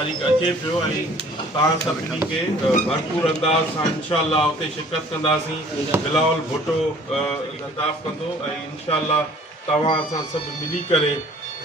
तारीख़ अचे पियो ऐं तव्हां सभिनी खे भरपूर अंदाज़ सां इंशाअल्लाह उते शिरकत कंदासीं। बिलावल भुट्टो ख़िताब कंदो ऐं इंशाअल्लाह तव्हां असां सभु मिली करे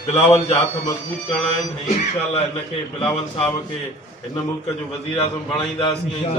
बिलावल जा हथ मज़बूत करणा आहिनि ऐं इंशाअल्लाह हिनखे बिलावल साहब खे हिन मुल्क जो वज़ीर आज़म बणाईंदासीं ऐं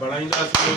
बणाईंदासीं।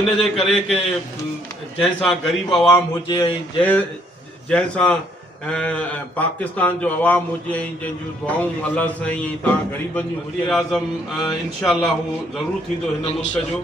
इन जे करे कि जंहिंसां ग़रीब आवाम हुजे ऐं जंहिंसां पाकिस्तान जो आवाम हुजे ऐं जंहिंजूं दुआऊं अल्लाह साईं ऐं तव्हां ग़रीबनि जूं वज़ीर आज़म इंशाअल्लाह हू ज़रूरु थींदो हिन मुल्क जो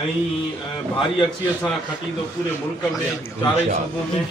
ऐं भारी अक्सीअ सां खटींदो पूरे मुल्क में चारई सूबों में।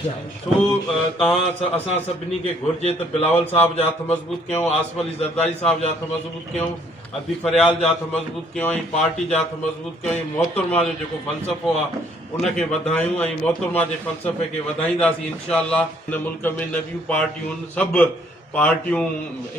सो तव्हां असां सभिनी खे घुरिजे त बिलावल साहब जा हथ मज़बूत कयूं, आसिफ अली ज़रदारी साहब जा हथ मज़बूत कयूं, अबी फरियाल जा हथ मज़बूत कयूं ऐं पार्टी जा हथ मज़बूत कयूं ऐं मोहतरमा जो जेको फ़लसफ़ो आहे उनखे वधायूं ऐं मोहतरमा जे फ़लसफ़े खे वधाईंदासीं इंशाअल्लाह। हिन मुल्क में न ॿियूं पार्टियूं सभु पार्टियूं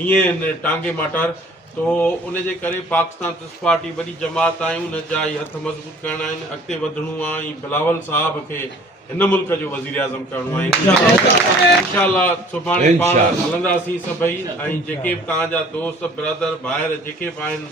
ईअं आहिनि टांगे मटर, तो उन जे करे पाकिस्तान पीपल्स पार्टी वॾी जमात आहे, उन जा ई हथ मज़बूत करणा आहिनि, अॻिते वधिणो आहे ऐं बिलावल साहब खे हिन मुल्क जो वज़ीर आज़म करणो आहे इंशाअल्लाह। सुभाणे पाण हलंदासीं सभई ऐं जेके बि तव्हांजा दोस्त ब्रदर ॿाहिरि जेके बि आहिनि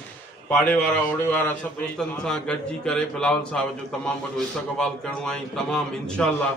पाड़े वारा ओड़े वारा सभु दोस्तनि सां गॾिजी करे बिलावल साहब जो तमामु वॾो इस्तक़बाल करणो आहे ऐं तमामु इंशाअल्लाह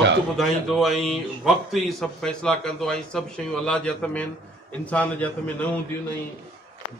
वक़्तु ॿुधाईंदो ऐं वक़्तु ई सभु फ़ैसिला कंदो ऐं सभु शयूं अलाह जे हथ में आहिनि, इंसान जे हथ में न हूंदियूं ऐं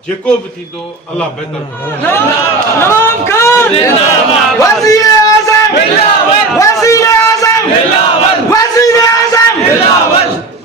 जेको बि थींदो अलाह बहितर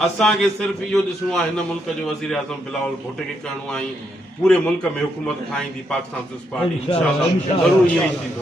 असांखे सिर्फ़ु इहो ॾिसणो आहे हिन मुल्क जो वज़ीर आज़म बिलावल भुट्टो खे करणो आहे ऐं पूरे मुल्क में हुकूमत ठाहींदी पाकिस्तान पीपल्स पार्टी इंशाअल्लाह ज़रूरु ईअं ई थींदो।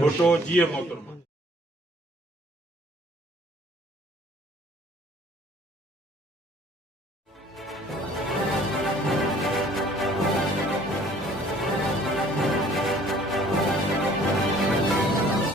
भुट्टो जीअं मोहतरमा।